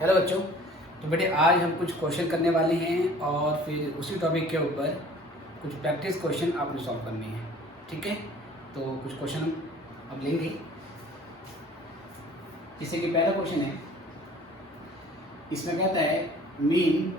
Hello बच्चों। तो बेटे आज हम कुछ क्वेश्चन करने वाले हैं और फिर उसी टॉपिक के ऊपर कुछ प्रैक्टिस क्वेश्चन आपने सॉल्व करने हैं। ठीक है, तो कुछ क्वेश्चन हम अब लेंगे। जैसे कि पहला क्वेश्चन है, इसमें कहता है mean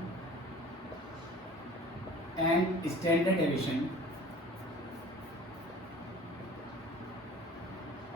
and standard deviation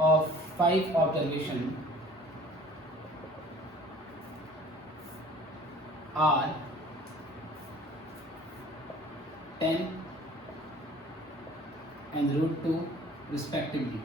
of 5 observation are 10 and √2 respectively.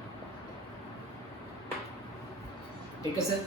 ठीक है sir.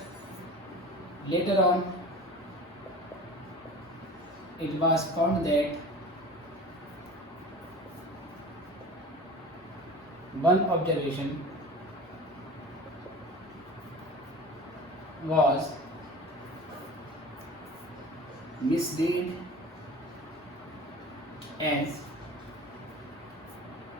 Later on it was found that one observation was misread as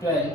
12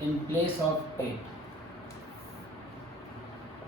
in place of 8।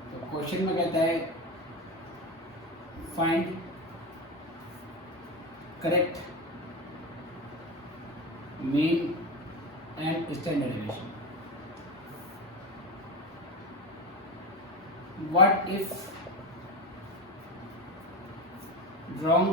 तो क्वेश्चन में कहता है find correct mean and standard deviation. What if wrong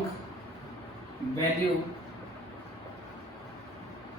value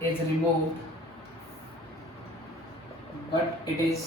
is removed but it is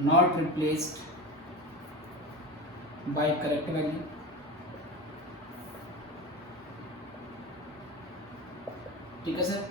not replaced by correct value? ठीक है sir.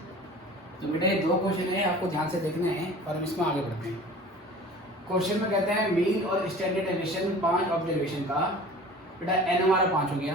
तो बेटा ये दो क्वेश्चन है, आपको ध्यान से देखना है और हम इसमें आगे बढ़ते हैं। क्वेश्चन में कहते हैं मीन और स्टैंडर्ड डेविएशन 5 ऑब्जर्वेशन का। बेटा एन हमारा 5 हो गया।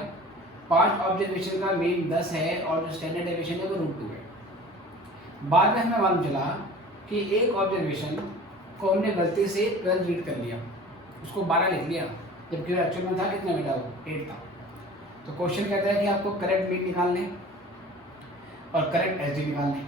5 ऑब्जर्वेशन का मीन 10 है और जो स्टैंडर्ड डेविएशन है वो √2 है। बाद में हमें मालूम चला कि एक ऑब्जर्वेशन को हमने गलती से 12 रीड कर लिया, उसको 12 लिख लिया, जबकि एक्चुअल में था कितना बेटा, वो 8 था। तो क्वेश्चन कहता है कि आपको करेक्ट मीन निकालने और करेक्ट एसडी निकालने।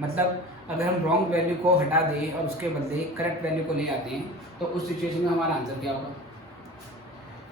मतलब अगर हम रॉन्ग वैल्यू को हटा दें और उसके बदले करेक्ट वैल्यू को ले आते हैं तो उस सिचुएशन में हमारा आंसर क्या होगा।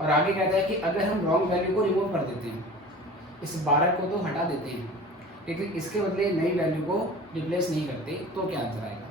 और आगे कहता है कि अगर हम रॉन्ग वैल्यू को रिमूव कर देते हैं, इस 12 को तो हटा देते हैं लेकिन इसके बदले नई वैल्यू को रिप्लेस नहीं करते तो क्या आंसर आएगा।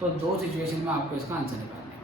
तो दो सिचुएशन में आपको इसका आंसर निकालना है।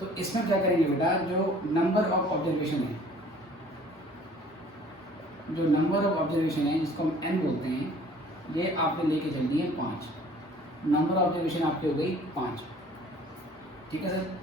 तो इसमें क्या करेंगे बेटा, जो नंबर ऑफ ऑब्जर्वेशन है, जो नंबर ऑफ ऑब्जर्वेशन है जिसको हम n बोलते हैं, ये आपने लेके चल दिए 5। नंबर ऑफ ऑब्जर्वेशन आपकी हो गई 5। ठीक है सर।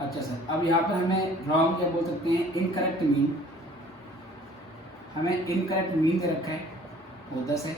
अच्छा सर, अब यहाँ पर हमें रॉन्ग क्या बोल सकते हैं, इनकरेक्ट मीन। हमें इनकरेक्ट मीन दे रखा है वो 10 है,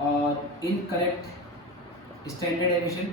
और इनकरेक्ट स्टैंडर्ड डेविएशन,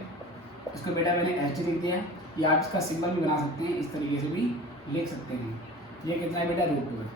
इसको बेटा मैंने एच लिख दिया है, या आप इसका सिंबल भी बना सकते हैं, इस तरीके से भी लिख सकते हैं। ये कितना है बेटा, √2 है।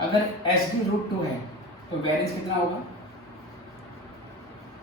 अगर एच डी √2 है तो वेरिएंस कितना होगा।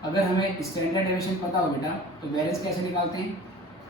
अगर हमें स्टैंडर्ड डेविएशन पता हो बेटा तो वेरिएंस कैसे निकालते हैं,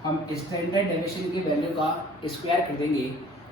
हम स्टैंडर्ड डेविएशन की वैल्यू का स्क्वायर कर देंगे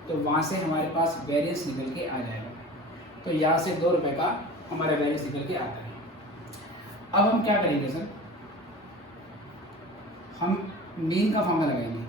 तो वहाँ से हमारे पास वेरिएंस निकल के आ जाएगा। तो यहाँ से 2 रुपये का हमारा वेरिएंस निकल के आता है। अब हम क्या करेंगे सर, हम मीन का फॉर्मूला लगाएंगे।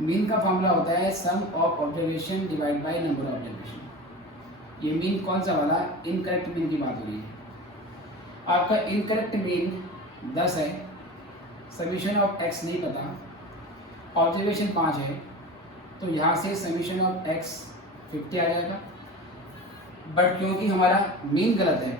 मीन का फॉर्मूला होता है sum of observation divide by number of observation. ये मीन कौन सा वाला, इनकरेक्ट मीन की बात हो रही है। आपका इनकरेक्ट मीन 10 है, समीशन ऑफ x नहीं पता, ऑब्जर्वेशन 5 है, तो यहाँ से समीशन ऑफ x 50 आ जाएगा। बट क्योंकि हमारा मीन गलत है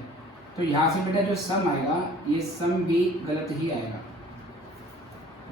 तो यहाँ से बेटा जो सम आएगा ये सम भी गलत ही आएगा,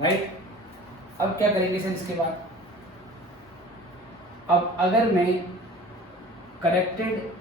राइट। अब क्या करेंगे सर इसके बाद, अब अगर मैं करेक्टेड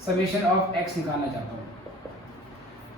समीशन ऑफ x निकालना चाहता हूँ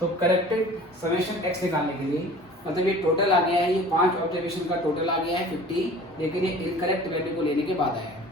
तो करेक्टेड समेशन x निकालने के लिए, मतलब ये टोटल आ गया है, ये 5 ऑब्जर्वेशन का टोटल आ गया है 50, लेकिन ये इनकरेक्ट वैल्यू को लेने के बाद आया है।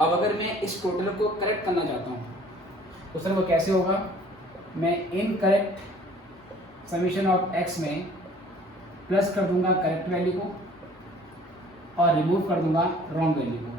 अब अगर मैं इस टोटल को करेक्ट करना चाहता हूँ तो सर वो कैसे होगा, मैं इनकरेक्ट समेशन ऑफ x में प्लस कर दूंगा करेक्ट वैल्यू को और रिमूव कर दूंगा रॉन्ग वैल्यू को।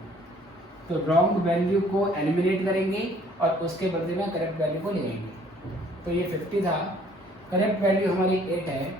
तो रॉन्ग वैल्यू को एलिमिनेट करेंगे और उसके बदले में करेक्ट वैल्यू को ले आएंगे। तो ये 50 था, करेक्ट वैल्यू हमारी 8 है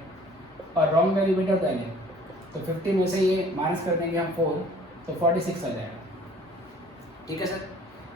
और रॉन्ग वैल्यू बेटा 12 है। तो 50 में से ये माइनस कर देंगे हम 4, तो 46 आ जाएगा। ठीक है सर,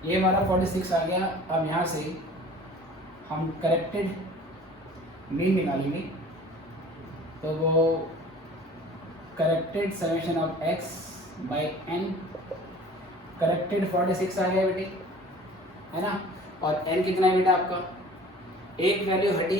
ये हमारा 46 आ गया। अब यहाँ से हम करेक्टेड मीन निकालेंगे, तो वो corrected summation of x by n, corrected 46 आ गया बेटे, है ना। और n कितना है बेटा आपका, एक वैल्यू हटी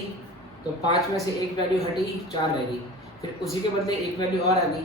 तो 5 में से एक वैल्यू हटी, 4 रह गई, फिर उसी के बदले एक वैल्यू और आ गई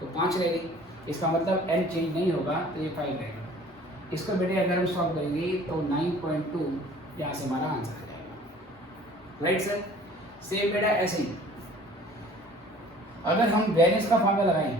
तो 5 रह गई। इसका मतलब n चेंज नहीं होगा तो ये 5 रहेगा। इसको बेटे अगर हम सॉल्व करेंगे तो 9.2 यहाँ से हमारा आंसर आ जाएगा। Right sir. सेम बेटा ऐसे ही अगर हम वेरिएंस का फॉर्मूला लगाएं,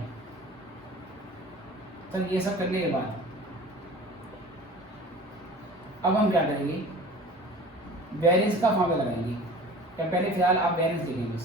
तो ये सब करने के बाद अब हम क्या करेंगे, वेरिएंस का फॉर्मूला लगाएंगे। या पहले फिलहाल आप वेरिएंस लिखेंगे।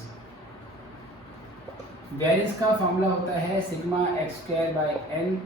वेरिएंस का फॉर्मूला होता है sigma x square by n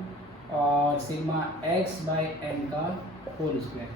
और सिग्मा एक्स बाई एन का होल स्क्वायर।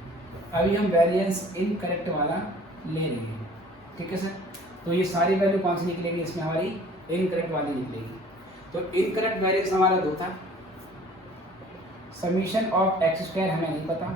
अभी हम वेरिएंस इनकरेक्ट वाला ले रहे हैं। ठीक है सर, तो ये सारी वैल्यू कौन सी निकलेगी, इसमें हमारी इनकरेक्ट वाली निकलेगी। तो इनकरेक्ट वेरिएंस हमारा 2 था, समीशन ऑफ एक्स स्क्वायर हमें नहीं पता,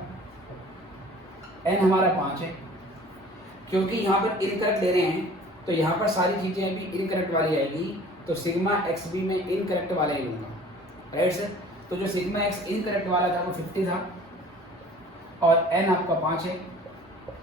एन हमारा 5 है। क्योंकि यहाँ पर इनकरेक्ट ले रहे हैं तो यहाँ पर सारी चीज़ें अभी इनकरेक्ट वाली आएगी, तो सिग्मा एक्स भी मैं इनकरेक्ट वाला ही लूँगा। राइट सर, तो जो सिग्मा एक्स इनकरेक्ट वाला था वो 50 था और एन आपका 5 है।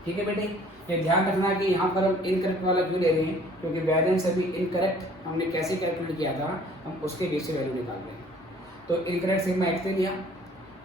ठीक है बेटे, ये ध्यान रखना कि यहाँ पर हम इनकरेक्ट वाला क्यों ले रहे हैं, क्योंकि वेरिएंस अभी इनकरेक्ट हमने कैसे कैलकुलेट किया था, हम उसके बेस से वैल्यू निकाल रहे हैं। तो इनकरेक्ट सिग्मा एक्स ले लिया,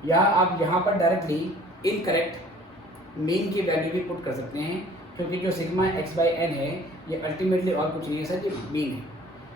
या आप यहाँ पर डायरेक्टली इनकरेक्ट मीन की वैल्यू भी पुट कर सकते हैं, क्योंकि जो सिग्मा एक्स बाई एन है ये अल्टीमेटली और कुछ नहीं है सर, ये मीन है,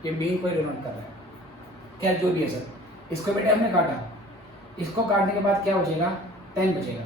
ये मीन को रिनोट कर रहा है। खैर जो भी है सर, इसको बेटे हमने काटा, इसको काटने के बाद क्या बचेगा, 10 बचेगा।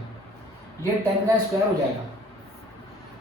ये 10 का स्क्वायर हो जाएगा,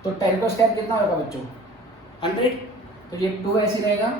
तो 10 का स्क्वायर कितना होगा बच्चों, 100। तो ये 2 ऐसे रहेगा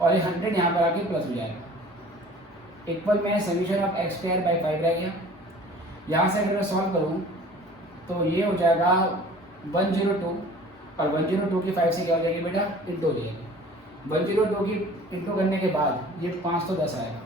और ये 100 यहाँ पर आके प्लस हो जाएगा। इक्वल में summation of x square by 5 रह गया। यहाँ से अगर मैं सॉल्व करूँ तो ये हो जाएगा 102, और 102 की 5 से क्या हो जाएगी बेटा, इंटू हो जाएगी। 102 की इंटू करने के बाद ये 510 आएगा।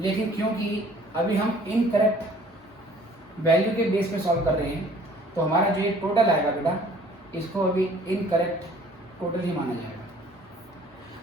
लेकिन क्योंकि अभी हम इनकरेक्ट वैल्यू के बेस पे सॉल्व कर रहे हैं, तो हमारा जो ये टोटल आएगा बेटा, इसको अभी इनकरेक्ट टोटल ही माना जाएगा।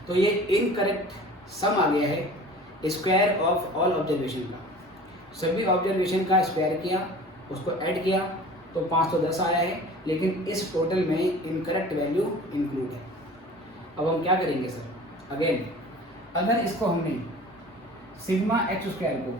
तो ये इनकरेक्ट सम आ गया है स्क्वायर ऑफ ऑल ऑब्जर्वेशन का। सभी ऑब्जर्वेशन का स्क्वायर किया, उसको ऐड किया तो 510 आया है, लेकिन इस टोटल में इनकरेक्ट वैल्यू इंक्लूड है। अब हम क्या करेंगे सर, अगेन अगर इसको हमने सिग्मा एक्स स्क्वायर को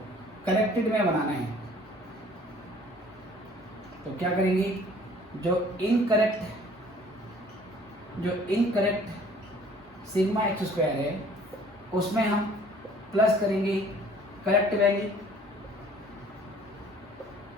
करेक्टेड में बनाना है तो क्या करेंगे, जो इनकरेक्ट सिग्मा एक्स स्क्वायर है उसमें हम प्लस करेंगे करेक्ट वैल्यू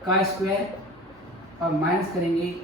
का स्क्वायर और माइनस करेंगे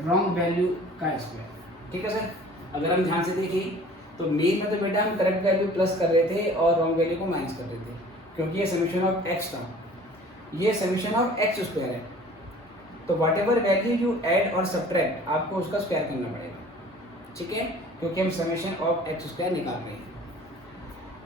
रॉन्ग वैल्यू का स्क्वायर। ठीक है सर, अगर हम ध्यान से देखें तो मीन में तो बेटा हम करेक्ट वैल्यू प्लस कर रहे थे और रॉन्ग वैल्यू को माइनस कर रहे थे, क्योंकि ये समीशन ऑफ एक्स था, ये समीशन ऑफ एक्स स्क्वायर है। तो what ever value you add और सब्ट्रैक्ट आपको उसका स्क्वायर करना पड़ेगा। ठीक है, क्योंकि हम समीशन ऑफ एक्स स्क्वायर निकाल रहे हैं।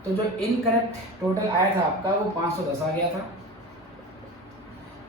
तो जो इनकरेक्ट टोटल आया था आपका वो 510 आ गया था।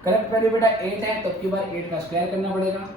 करेक्ट वैल्यू बेटा 8 है तो अब की बार 8 का स्क्वायर करना पड़ेगा।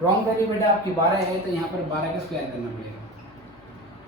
रॉन्ग वैल्यू बेटा आपकी 12 है तो यहाँ पर 12 का स्क्वायर करना पड़ेगा।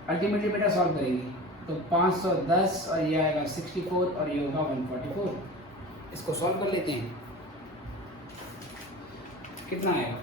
अल्टीमेटली बेटा सॉल्व करेंगे तो 510 और ये आएगा 64 और ये होगा 144। इसको सॉल्व कर लेते हैं, कितना आएगा,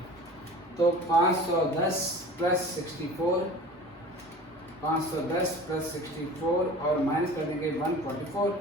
तो 510 प्लस 64, 510 प्लस 64 और माइनस कर देंगे 144,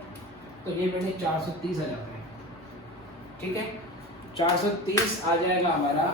तो ये बेटे 430 आ जाता है। ठीक है, 430 आ जाएगा हमारा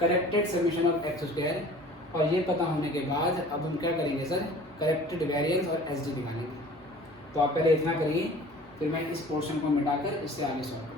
corrected summation of x square. और ये पता होने के बाद अब हम क्या करेंगे सर, करेक्टेड वेरिएंस और एसडी निकालेंगे। तो आप पहले इतना करिए, फिर मैं इस पोर्शन को मिटाकर इससे आगे सॉल्व करता हूँ।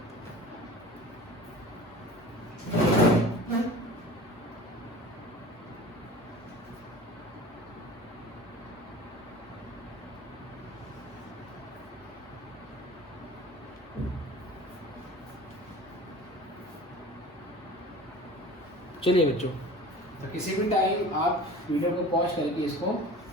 चलिए बच्चों, तो किसी भी टाइम आप वीडियो को पॉज करके इसको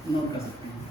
नोट कर सकते हैं।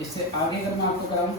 इससे आगे अगर मैं आपको कराऊं,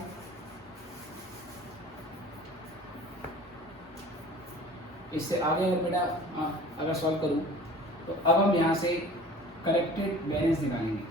इससे आगे अगर बेटा अगर सॉल्व करूं तो अब हम यहाँ से करेक्टेड वेरिएंस निकालेंगे।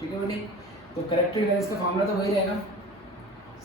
ठीक है बेटे, तो करेक्टेड वेरिएंस का फॉर्मूला तो वही रहेगा,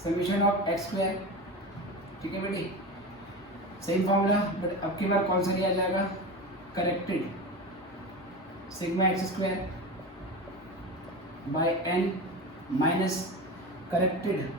समीशन ऑफ एक्स स्क्वायर। ठीक है बेटे, सेम फॉर्मूला, बट अब की बार कौन सा लिया जाएगा, corrected sigma x square by n minus corrected,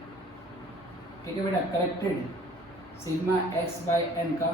ठीक है बेटा, corrected sigma x by n का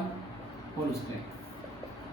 होल स्क्वायर।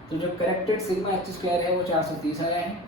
तो जो करेक्टेड सिग्मा एक्स स्क्वायर है वो 430 आया है,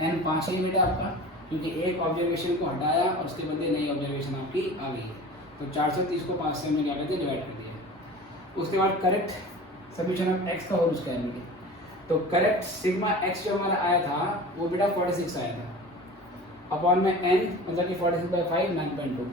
एन 5 है बेटा आपका, क्योंकि एक ऑब्जर्वेशन को हटाया और उसके बदले नई ऑब्जर्वेशन आपकी आ गई है, तो 430 को 5 से हमने क्या कर दिया, डिवाइड कर दिया। उसके बाद करेक्ट समीशन ऑफ एक्स का होल स्क्वायर में, तो करेक्ट सिग्मा एक्स जो हमारा आया था वो बेटा 46 आया था, अपॉन में एन मतलब कि 46/5 9.2।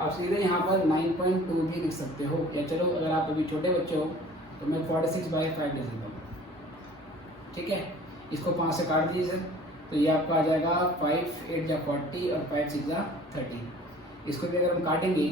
आप सीधे यहाँ पर 9.2 भी लिख सकते हो, या चलो अगर आप अभी छोटे बच्चे हो तो मैं 46/5 लिख देता हूँ। ठीक है, इसको 5 से काट दीजिए सर, तो ये आपका आ जाएगा 5 8 जा 40 और 5 6 जा 30। इसको भी अगर हम काटेंगे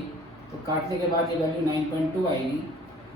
तो काटने के बाद ये वैल्यू 9.2 आएगी,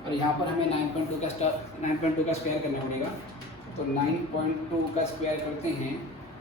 और यहाँ पर हमें 9.2 का स्क्वायर करना पड़ेगा। तो 9.2 का स्क्वायर करते हैं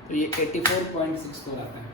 तो ये 84.64 आता है,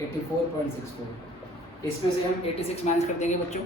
84.64। इसमें से हम 86 माइनस कर देंगे बच्चों,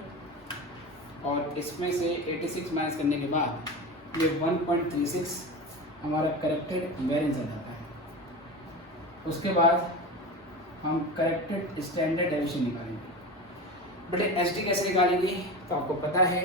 और इसमें से 86 माइनस करने के बाद ये 1.36 हमारा करेक्टेड वेरिएंस आ जाता है। उसके बाद हम करेक्टेड स्टैंडर्ड डेविएशन निकालेंगे। बेटे एसडी कैसे निकालेंगे, तो आपको पता है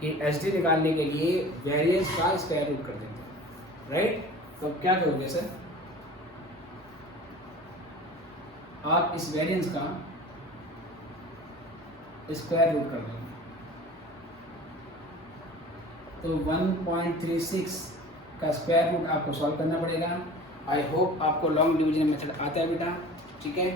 कि एसडी निकालने के लिए वेरिएंस का स्क्वायर रूट कर देंगे, राइट। तो क्या करोगे सर, आप इस वेरिएंस का स्क्वायर रूट कर देंगे, तो 1.36 का स्क्वायर रूट आपको सॉल्व करना पड़ेगा। आई होप आपको लॉन्ग डिवीजन मेथड आता है बेटा, ठीक है।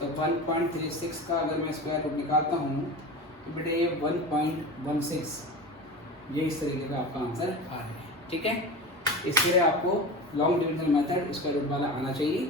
तो 1.36 का अगर मैं स्क्वायर रूट निकालता हूँ तो बेटे ये 1.16, ये इस तरीके का आपका आंसर आ रहा है, ठीक है। इसके लिए आपको long division method square root वाला आना चाहिए,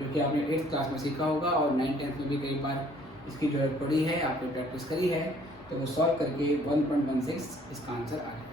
जो कि आपने 8th क्लास में सीखा होगा, और 9th 10th में भी कई बार इसकी जरूरत पड़ी है, आपने प्रैक्टिस करी है, तो वो सॉल्व करके 1.16 इसका आंसर आ गया,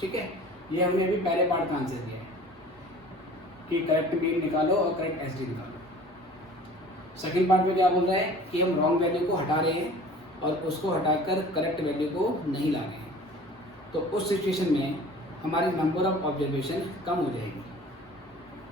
ठीक है। ये हमने अभी पहले पार्ट का आंसर दिया है कि करेक्ट मीन निकालो और करेक्ट एसडी निकालो। सेकंड पार्ट में क्या बोल रहा है कि हम रॉन्ग वैल्यू को हटा रहे हैं और उसको हटाकर करेक्ट वैल्यू को नहीं ला रहे हैं, तो उस सिचुएशन में हमारी नंबर ऑफ ऑब्जर्वेशन कम हो जाएगी।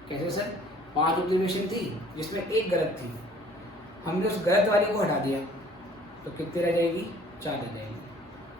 कैसे सर, 5 ऑब्जर्वेशन थी जिसमें एक गलत थी, हमने उस गलत वाली को हटा दिया तो कितनी रह जाएगी, 4 रह जाएगी।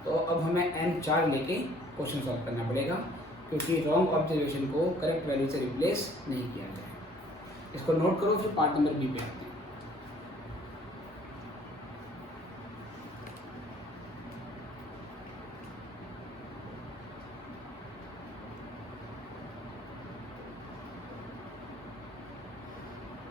तो अब हमें n4 लेके क्वेश्चन सॉल्व करना पड़ेगा, क्योंकि रॉन्ग ऑब्जर्वेशन को करेक्ट वैल्यू से रिप्लेस नहीं किया जाए। इसको नोट करो, फिर पार्ट नंबर बी पे आते हैं।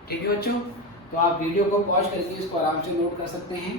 ठीक है बच्चों, तो आप वीडियो को पॉज करके इसको आराम से नोट कर सकते हैं।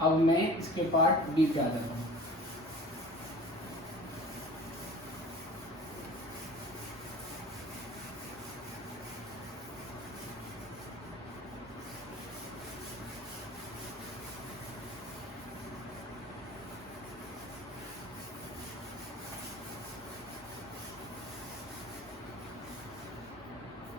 अब मैं इसके पार्ट बी पे आ जाता हूँ।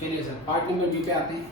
चलिए सर, पार्ट नंबर बी पे आते हैं।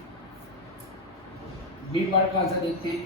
बी पार्ट का आंसर देखते हैं।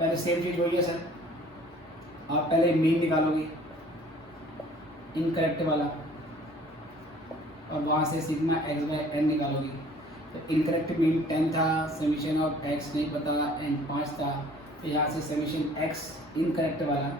पहले सेम चीज होगी सर, आप पहले मीन निकालोगे इनकरेक्ट वाला, और वहाँ से सिग्मा एक्स बाय एन निकालोगे। तो इनकरेक्ट मीन 10 था, समीशन ऑफ एक्स नहीं पता, एन 5 था, तो यहाँ से समीशन एक्स इनकरेक्ट वाला,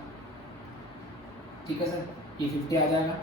ठीक है सर, ये 50 आ जाएगा।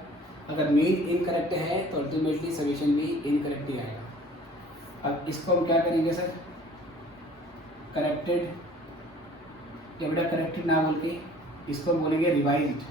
अगर मीन इनकरेक्ट है तो अल्टीमेटली समीशन भी इनकरेक्ट ही आएगा। अब इसको हम क्या करेंगे सर, करेक्टेड, या बेटा करेक्टेड ना बोल के इसको हम बोलेंगे रिवाइज्ड,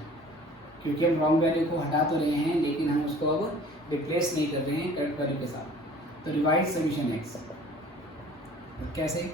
क्योंकि हम रॉन्ग वैल्यू को हटा तो रहे हैं लेकिन हम उसको अब रिप्लेस नहीं कर रहे हैं करेक्ट वैल्यू के साथ। तो रिवाइज समीशन एक्स, तो कैसे,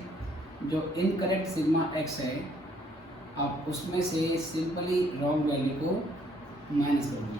जो इनकरेक्ट सिग्मा एक्स है आप उसमें से सिंपली रॉन्ग वैल्यू को माइनस कर दोगे।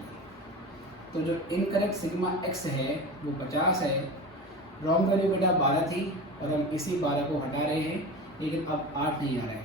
तो जो इनकरेक्ट सिग्मा एक्स है वो 50 है। रॉन्ग वैल्यू बेटा 12 थी और हम इसी 12 को हटा रहे हैं, लेकिन अब 8 नहीं आ रहा है।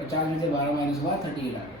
50 में से 12 माइनस हुआ 38 आ गया।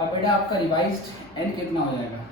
अब बेटा आपका रिवाइज्ड एन कितना हो जाएगा?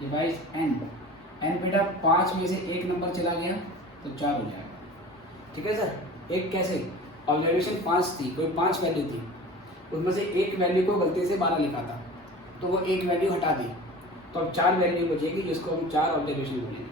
रिवाइज्ड एन बेटा 5 में से एक नंबर चला गया तो 4 हो जाएगा। ठीक है सर। एक कैसे? ऑब्जर्वेशन 5 थी, कोई 5 वैल्यू थी, उसमें से एक वैल्यू को गलती से 12 लिखा था, तो वो एक वैल्यू हटा दी, तो अब 4 वैल्यू बचेगी जिसको हम 4 ऑब्जर्वेशन बोलेंगे।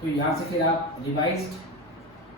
तो यहाँ से फिर आप रिवाइज्ड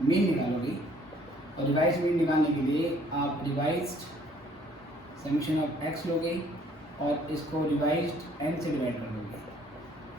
मीन निकालोगे, और रिवाइज्ड मीन निकालने के लिए आप रिवाइज्ड समीशन ऑफ एक्स लोगे और इसको रिवाइज्ड एन से डिवाइड कर दोगे।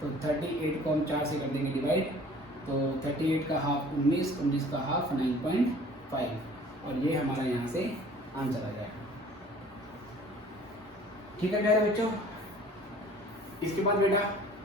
तो 38 को हम 4 से कर देंगे डिवाइड, तो 38 का हाफ 19, 19 का हाफ 9.5, और ये हमारा यहाँ से आंसर आ जाएगा। ठीक है प्यारे बच्चों। इसके बाद बेटा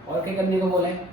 और क्या करने को बोला है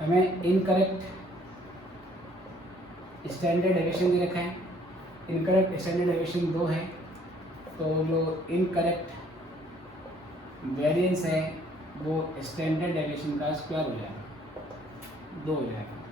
हमें? इनकरेक्ट स्टैंडर्ड डेविएशन दे रखा है। इनकरेक्ट स्टैंडर्ड डेविएशन 2 है, तो जो इनकरेक्ट वेरिएंस है वो स्टैंडर्ड डेविएशन का स्क्वायर हो जाएगा, 2 हो जाएगा।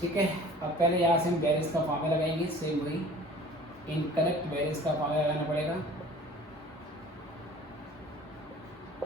ठीक है। अब पहले यहाँ से हम वेरिएंस का फॉर्मूला लगाएंगे, सेम वही इनकरेक्ट वेरिएंस का फॉर्मूला लगाना पड़ेगा,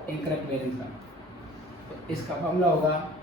इनकरेक्ट वेरिएंस का। तो इसका फॉर्मूला होगा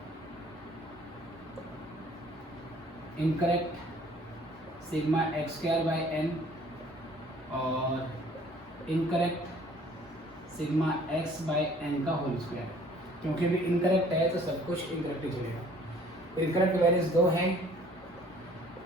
incorrect sigma x square by n और incorrect sigma x by n का होल स्क्वायर। क्योंकि अभी इनकरेक्ट है तो सब कुछ इनकरेक्ट ही चलेगा। तो इनकरेक्ट वेरिएंस 2 है,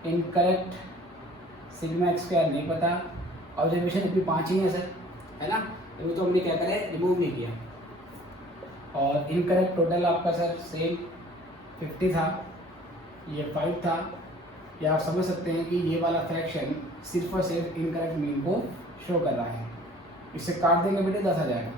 इनकरेक्ट सिग्मा एक्स स्क्वायर नहीं पता, ऑब्जर्वेशन अभी 5 ही है सर, है ना, अभी तो हमने क्या करें, रिमूव नहीं किया। और इनकरेक्ट टोटल आपका सर सेम 50 था, ये 5 था। या आप समझ सकते हैं कि ये वाला फ्रैक्शन सिर्फ और सिर्फ इनकरेक्ट मीन को शो कर रहा है। इससे काट देंगे बेटे 10 आ जाएगा।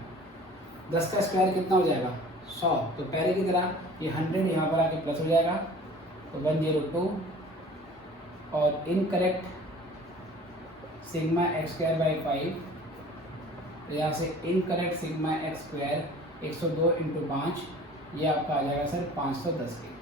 10 का स्क्वायर कितना हो जाएगा? 100। तो पहले की तरह ये 100 यहाँ पर आके प्लस हो जाएगा, तो 102। और incorrect sigma x square by 5, तो यहाँ से इनकरेक्ट सिग्मा एक्स स्क्वायर 102 × 5, ये आपका आ जाएगा सर 510 के।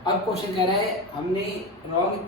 अब क्वेश्चन कह रहा है हमने रॉन्ग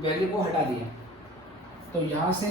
वैल्यू को हटा दिया, तो यहाँ से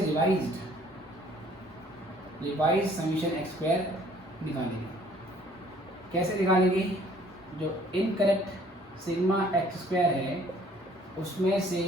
रिवाइज समीशन एक्स स्क्वायर निकालेंगे। कैसे निकालेंगे? जो इनकरेक्ट सिग्मा एक्स स्क्वायर है उसमें से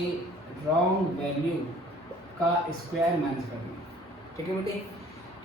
रॉन्ग वैल्यू का स्क्वायर माइनस कर देंगे। ठीक है बेटे,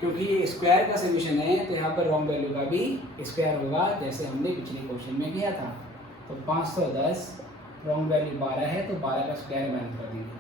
क्योंकि ये स्क्वायर का समीशन है तो यहाँ पर रॉन्ग वैल्यू का भी स्क्वायर होगा, जैसे हमने पिछले क्वेश्चन में किया था। तो 510, रॉन्ग वैल्यू 12 है तो 12 का स्क्वायर माइनस कर देंगे।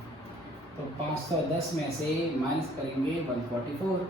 तो 510 में से माइनस करेंगे 144,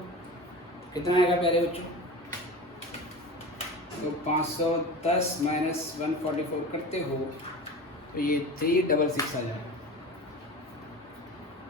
कितना आएगा प्यारे बच्चों? तो 510 माइनस 144 करते हो तो ये 366 आ जाएगा,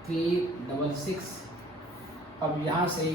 366। अब यहाँ से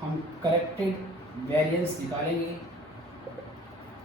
हम करेक्टेड वेरिएंस निकालेंगे।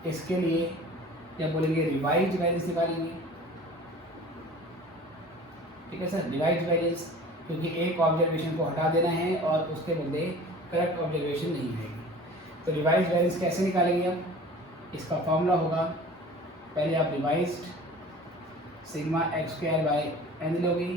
इसके लिए क्या बोलेंगे? रिवाइज वेरिएंस निकालेंगे। ठीक है सर, रिवाइज वेरिएंस, क्योंकि एक ऑब्जर्वेशन को हटा देना है और उसके बदले करेक्ट ऑब्जर्वेशन नहीं आएगी। तो रिवाइज वेरिएंस कैसे निकालेंगे? अब इसका फॉर्मूला होगा, पहले आप revised sigma x square by n लोगे,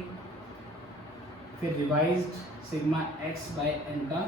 फिर revised sigma x by n का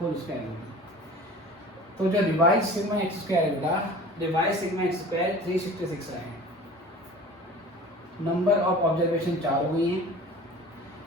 होल स्क्वायर लोगे। तो जो रिवाइज सिग्मा एक्स स्क्वायर है बेटा, रिवाइज सिग्मा एक्स स्क्वायर 366 आए हैं। नंबर ऑफ ऑब्जर्वेशन 4 हुई हैं।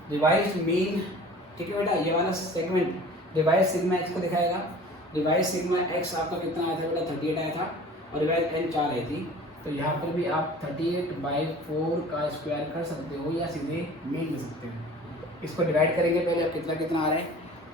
रिवाइज मीन, ठीक है बेटा, ये वाला सेगमेंट रिवाइज सिग्मा एक्स को दिखाएगा। रिवाइज सिग्मा एक्स आपका कितना आया था बेटा? 38 आया था, और रिवाइज एन 4 आई थी। तो यहाँ पर भी आप 38/4 का स्क्वायर कर सकते हो या सीधे मीन ले सकते हो। इसको डिवाइड करेंगे पहले, अब कितना कितना आ रहा है?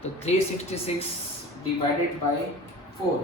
तो 366 divided by 4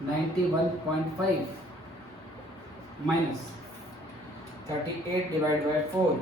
91.5 minus 38 divide by 4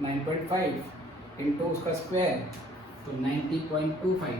9.5 into उसका स्क्वायर तो 90.25।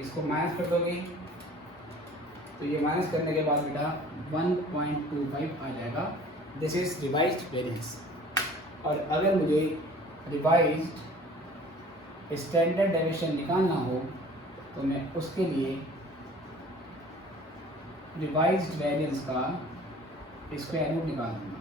इसको माइनस कर दोगे तो ये माइनस करने के बाद बेटा 1.25 आ जाएगा। This is revised variance. और अगर मुझे रिवाइज्ड स्टैंडर्ड डेविएशन निकालना हो तो मैं उसके लिए रिवाइज्ड वेरिएंस का स्क्वायर रूट निकाल दूंगा।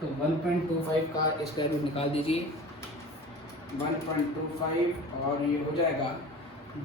तो 1.25 का स्क्वायर रूट निकाल दीजिए, 1.25 और ये हो जाएगा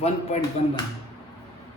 1.11।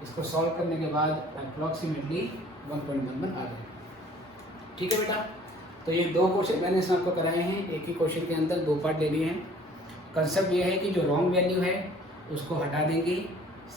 इसको सॉल्व करने के बाद अप्रॉक्सीमेटली 1.11 आ जाएगा। ठीक है बेटा, तो ये दो क्वेश्चन मैंने इसमें आपको कराए हैं, एक ही क्वेश्चन के अंदर दो पार्ट ले लिए हैं। कंसेप्ट ये है कि जो रॉन्ग वैल्यू है उसको हटा देंगे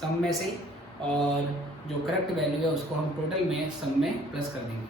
सम में से, और जो करेक्ट वैल्यू है उसको हम टोटल में सम में प्लस कर देंगे।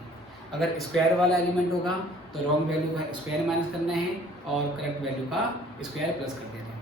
अगर स्क्वायर वाला एलिमेंट होगा तो रॉन्ग वैल्यू का स्क्वायर माइनस करना है और करेक्ट वैल्यू का स्क्वायर प्लस कर देना है।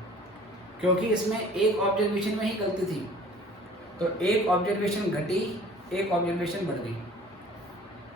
क्योंकि इसमें एक ऑब्जर्वेशन में ही गलती थी, तो एक ऑब्जर्वेशन घटी, एक ऑब्जर्वेशन बढ़ गई।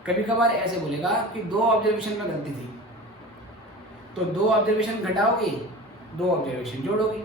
कभी कभार ऐसे बोलेगा कि दो ऑब्जर्वेशन में गलती थी, तो दो ऑब्जर्वेशन घटाओगे, दो ऑब्जर्वेशन जोड़ोगे,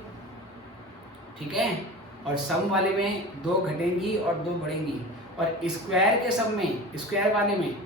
ठीक है। और सम वाले में दो घटेंगी और दो बढ़ेंगी, और स्क्वायर के सम में, स्क्वायर वाले में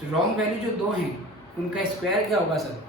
जो रॉन्ग वैल्यू जो दो हैं उनका स्क्वायर क्या होगा सर,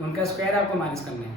उनका स्क्वायर आपको माइनस करना है।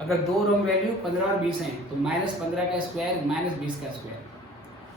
अगर दो रॉन्ग वैल्यू 15 और 20 हैं तो -15 का स्क्वायर -20 का स्क्वायर,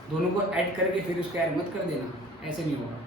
दोनों को ऐड करके फिर स्क्वायर मत कर देना, ऐसे नहीं होगा।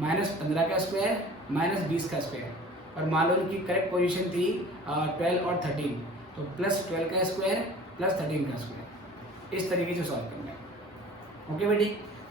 -15 का स्क्वायर -20 का स्क्वायर, और मान लो उनकी करेक्ट पोजीशन थी 12 और 13, तो +12 का स्क्वायर +13 का स्क्वायर, इस तरीके से सॉल्व करना है। ओके बेटी,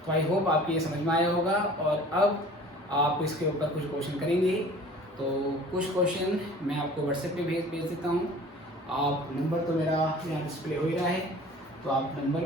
तो आई होप आपको ये समझ में आया होगा। और अब आप इसके ऊपर कुछ क्वेश्चन करेंगे, तो कुछ क्वेश्चन मैं आपको व्हाट्सएप पे भेज देता हूँ। आप नंबर तो मेरा यहाँ डिस्प्ले हो ही रहा है, तो आप नंबर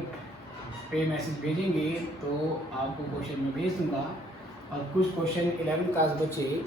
पे मैसेज भेजेंगे तो आपको क्वेश्चन मैं भेज दूँगा। और कुछ क्वेश्चन 11th क्लास बच्चे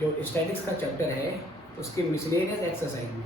जो स्टैटिक्स का चैप्टर है उसके मिसलेनियस एक्सरसाइज में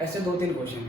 ऐसे 2-3 क्वेश्चन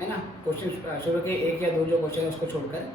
है ना। क्वेश्चन शुरू के 1 या 2 जो क्वेश्चन है उसको छोड़कर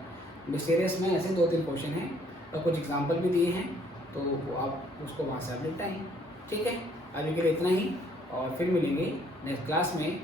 मिसलेनियस में ऐसे 2-3 क्वेश्चन हैं, और कुछ एग्जाम्पल भी दिए हैं, तो वो आप उसको वहाँ से आप देखते हैं। ठीक है, अभी के लिए इतना ही, और फिर मिलेंगे नेक्स्ट क्लास में।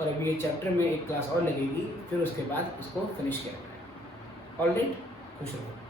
और अभी ये चैप्टर में एक क्लास और लगेगी, फिर उसके बाद उसको फिनिश किया जाएगा। ऑलराइट, खुश रहो।